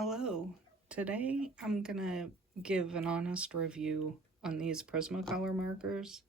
Hello. Today I'm gonna give an honest review on these Prismacolor markers.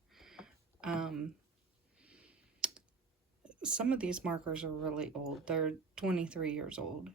Some of these markers are really old. They're 23 years old.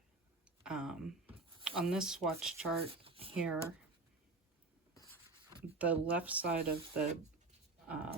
On this swatch chart here, the left side of the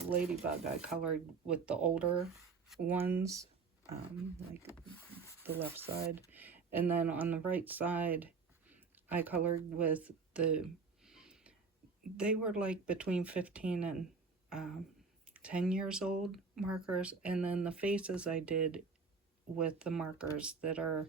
ladybug I colored with the older ones, like the left side. And then on the right side, I colored with they were like between 15 and 10 years old markers. And then the faces I did with the markers that were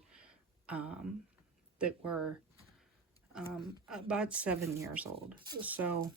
about 7 years old. So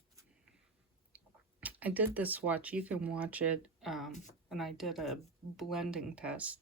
I did this swatch. You can watch it. And I did a blending test.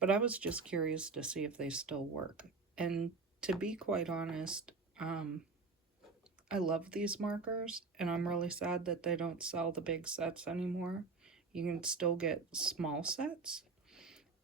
But I was just curious to see if they still work. And to be quite honest, I love these markers, and I'm really sad that they don't sell the big sets anymore. You can still get small sets,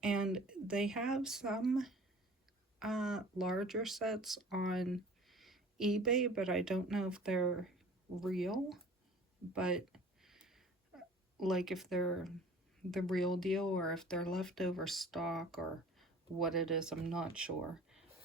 and they have some larger sets on eBay, but I don't know if they're real. But like if they're the real deal or if they're leftover stock or what it is, I'm not sure.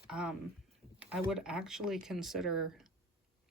I would actually consider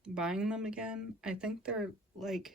buying them again. I think they're like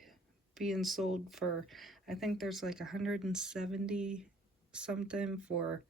being sold for, I think there's like 170 something for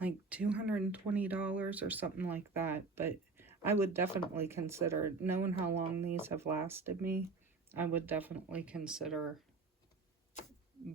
like $220 or something like that. But I would definitely consider, knowing how long these have lasted me, I would definitely consider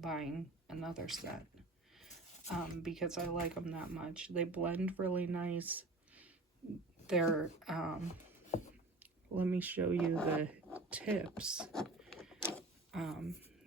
buying another set because I like them that much. They blend really nice. They're let me show you the tips.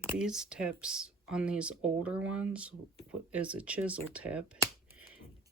These tips on these older ones is a chisel tip,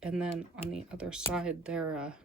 and then on the other side they're a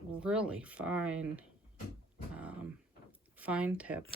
really fine fine tip.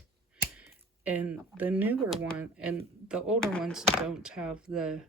And the newer one and the older ones don't have the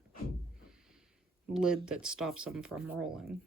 lid that stops them from rolling.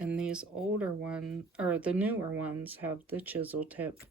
And these older ones, or the newer ones, have the chisel tip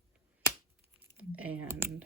and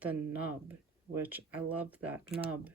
the nub, which I love that nub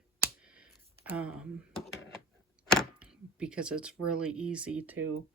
because it's really easy to,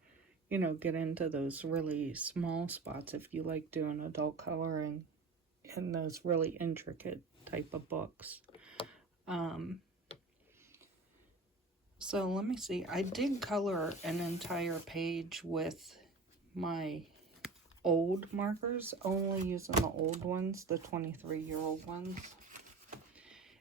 get into those really small spots if you like doing adult coloring in those really intricate type of books. So let me see. I did color an entire page with my old markers, only using the old ones, the 23-year-old ones.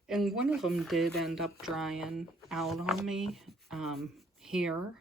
And one of them did end up drying out on me here,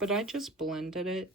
but I just blended it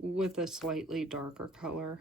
with a slightly darker color.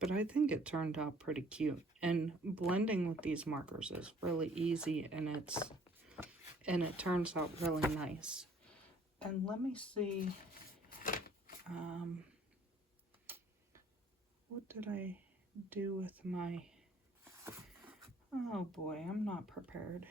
But I think it turned out pretty cute. And blending with these markers is really easy, and it turns out really nice. And let me see, what did I do with my, oh boy, I'm not prepared.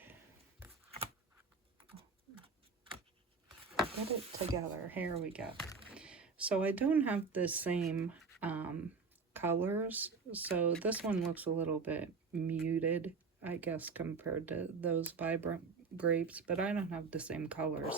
Get it together. Here we go. So I don't have the same colors, so this one looks a little bit muted, I guess, compared to those vibrant grapes, but I don't have the same colors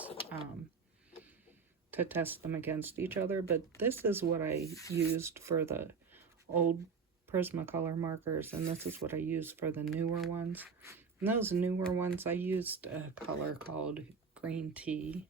to test them against each other. But this is what I used for the old Prismacolor markers, and this is what I used for the newer ones. And those newer ones, I used a color called green tea.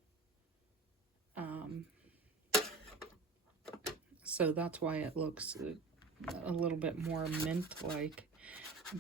So that's why it looks a little bit more mint-like.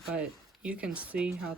But you can see how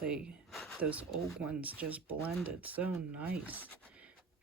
those old ones just blended so nice.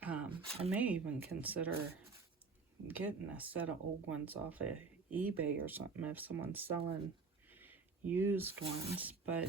I may even consider getting a set of old ones off of eBay or something if someone's selling used ones. But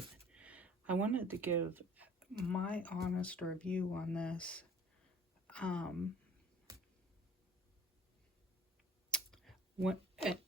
I wanted to give my honest review on this.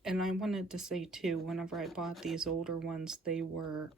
And I wanted to say too, whenever I bought these older ones, they were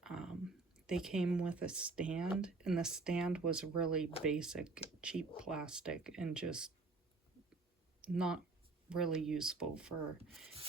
they came with a stand, and the stand was really basic, cheap plastic, and just not really useful for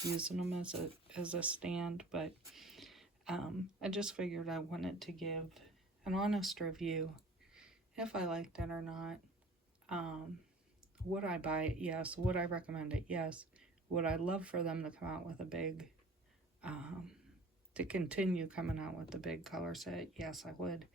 using them as a stand. But I just figured I wanted to give an honest review, if I liked it or not. Would I buy it? Yes. Would I recommend it? Yes. Would I love for them to come out with a big, to continue coming out with the big color set? Yes, I would.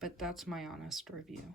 But that's my honest review.